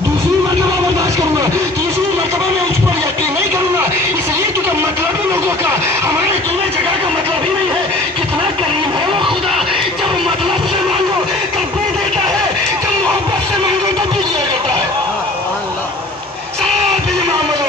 دوسری مرتبہ برداشت کروں گا، تیسری مرتبہ میں اس پر یقین نہیں کروں گا، اس لیے کیونکہ مطلبی لوگوں کا ہمارے دنیا جگہ کا مطلب ہی نہیں ہے. کتنا کریم ہے وہ خدا، جب مطلب سے مانگو تب بھی دیتا ہے، جب محبت سے مانگو تب بھی دیا جاتا ہے. ساتھ محمد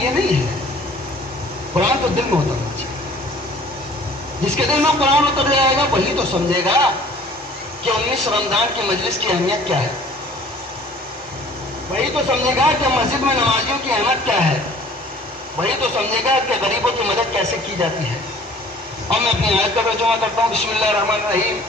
یہ نہیں ہے. قرآن تو دل میں اترنا چاہیے. جس کے دل میں قرآن اتر جائے گا وہی تو سمجھے گا کہ 19 رمضان کی مجلس کی اہمیت کیا ہے. وہی تو سمجھے گا کہ مسجد میں نمازیوں کی اہمیت کیا ہے. وہی تو سمجھے گا کہ غریبوں کی مدد کیسے کی جاتی ہے. اور میں اپنی آیت کا ترجمہ کرتا ہوں. بسم اللہ الرحمن الرحیم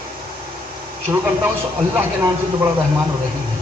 شروع کرتا ہوں. اللہ کے نام سے تو بڑا رحمان الرحیم ہے.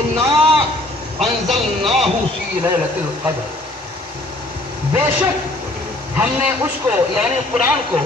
انا انزلناہ فی لیلۃ القدر، بے شک ہم نے اس کو یعنی قرآن کو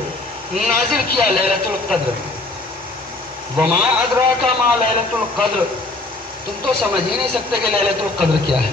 نازل کیا لیلۃ القدر. وما ادراک ما لیلۃ القدر، تم تو سمجھ ہی نہیں سکتے کہ لیلۃ القدر کیا ہے،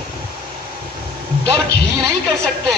درک ہی نہیں کر سکتے.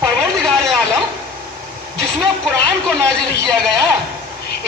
پروردگار عالم جس نے قرآن کو نازل کیا گیا،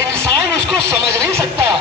انسان اس کو سمجھ نہیں سکتا.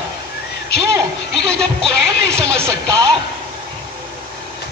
کیوں؟ کیونکہ جب قرآن نہیں سمجھ سکتا،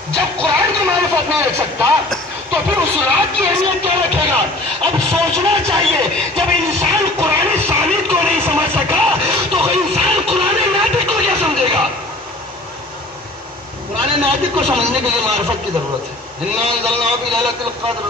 جب قرآن کی معرفت نہیں رکھ سکتا، تو پھر اس رات کی اہمیت کیا رکھے گا؟ اب سوچنا چاہیے. جب انسان قرآن ثابت کو نہیں سمجھ سکا تو انسان قرآن ناطق کو کیا سمجھے گا؟ قرآن ناطق کو سمجھنے کے لیے معرفت کی ضرورت ہے. انا انزلناہ فی لیلۃ القدر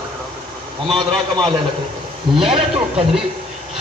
وما ادراک ما لیلۃ القدر. لیلۃ القدر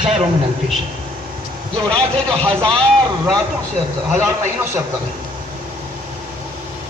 خیر من الف شہر، یہ رات ہے جو 1000 راتوں سے افضل، 1000 مہینوں سے افضل ہے.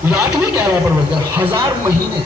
رات نہیں کہہ رہا پروردگار، 1000 مہینے.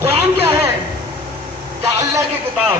قرآن کیا ہے؟ کہ اللہ کی کتاب،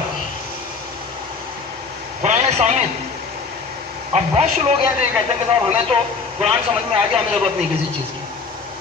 قرآن ثابت. اب بہت سے لوگ ہیں جو یہ کہتے ہیں کہ صاحب ہمیں تو قرآن سمجھ میں آ گیا، ہمیں ضرورت نہیں کسی چیز کی،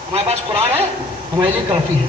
ہمارے پاس قرآن ہے ہمارے لیے کافی ہے.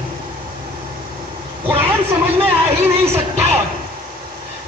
قرآن سمجھ میں آ ہی نہیں سکتا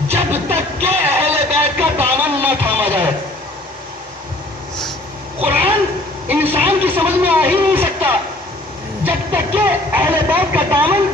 جب تک کہ اہل بیت کا دامن نہ تھاما جائے. قرآن انسان کی سمجھ میں آ ہی نہیں سکتا جب تک کہ اہل بیت کا دامن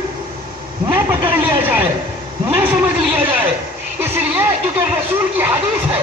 نہ پکڑ لیا جائے، نہ سمجھ لیا جائے. اس لیے کیونکہ رسول کی حدیث ہے،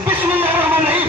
بسم اللہ الرحمن الرحیم،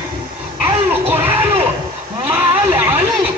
القرآن مع العلی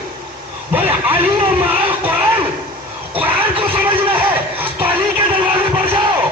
والعلی مع القرآن. قرآن کو سمجھنا ہے تو علی کے دروازے پر جاؤ.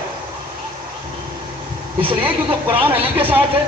اس لیے کیونکہ قرآن علی کے ساتھ ہے،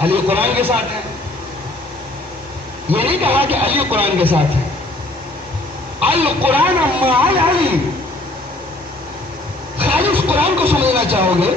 علی قرآن کے ساتھ ہے. یہ نہیں کہا کہ علی قرآن کے ساتھ ہے. القرآن مع العلی. خالص قرآن کو سمجھنا چاہو گے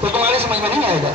تو تمہاری سمجھ میں نہیں آئے گا.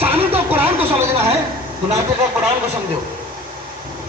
ثابت تو قرآن کو سمجھنا ہے تو ناطق قرآن کو سمجھو.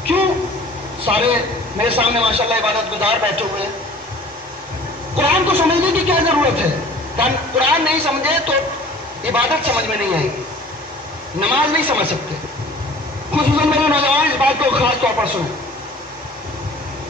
کیوں؟ سارے میرے سامنے ماشاءاللہ عبادت گزار بیٹھے ہوئے ہیں. قرآن کو سمجھنے کی کیا ضرورت ہے؟ قرآن نہیں سمجھے تو عبادت سمجھ میں نہیں آئے گی، نماز نہیں سمجھ سکتے. خصوصاً میرے نوجوان اس بات کو خاص طور پر سنیں.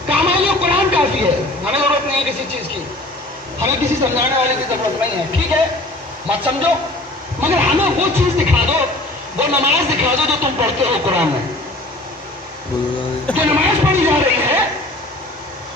ہمارے لیے قرآن کافی ہے، ہمیں ضرورت نہیں ہے کسی چیز کی، ہمیں کسی سمجھانے والے کی ضرورت نہیں ہے. ٹھیک ہے مت سمجھو، مگر ہمیں وہ چیز دکھا دو، وہ نماز دکھا دو جو تم پڑھتے ہو قرآن میں. جو نماز پڑھی جا رہی ہے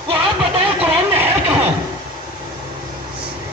وہ آپ بتائیں قرآن میں ہے کہاں؟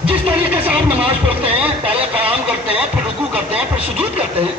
جس طریقے سے آپ نماز پڑھتے ہیں، پہلے قیام کرتے ہیں، پھر رکوع کرتے ہیں، پھر سجود کرتے ہیں،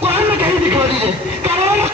قرآن میں کہیں دکھا دیجیے.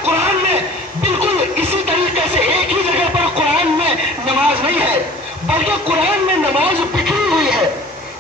قرآن میں بالکل اسی طریقے سے ایک ہی جگہ پر قرآن میں نماز نہیں ہے، بلکہ قرآن میں نماز بکھری ہوئی ہے.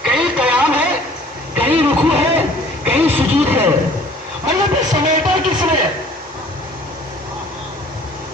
کہیں قیام ہے، کہیں رکوع ہے، کہیں سجود ہے. مطلب سمیٹا کس نے؟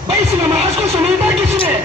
بھائی اس نماز کو سمیٹا کس نے؟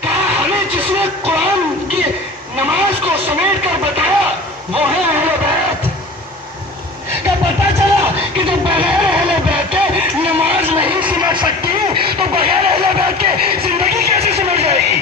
کہا ہمیں جس نے قرآن کی نماز کو سمیٹ کر بتایا وہ ہے اہل بیت. کہ پتا چلا کہ جب بغیر اہل بیت کے نماز نہیں سمجھ سکتی تو بغیر اہل بیت کے زندگی کیسے سمجھ جائے گی؟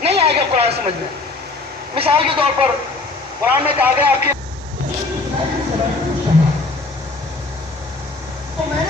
نہیں آئے گا قرآن سمجھ میں. مثال کے طور پر قرآن میں کہا گیا آپ کی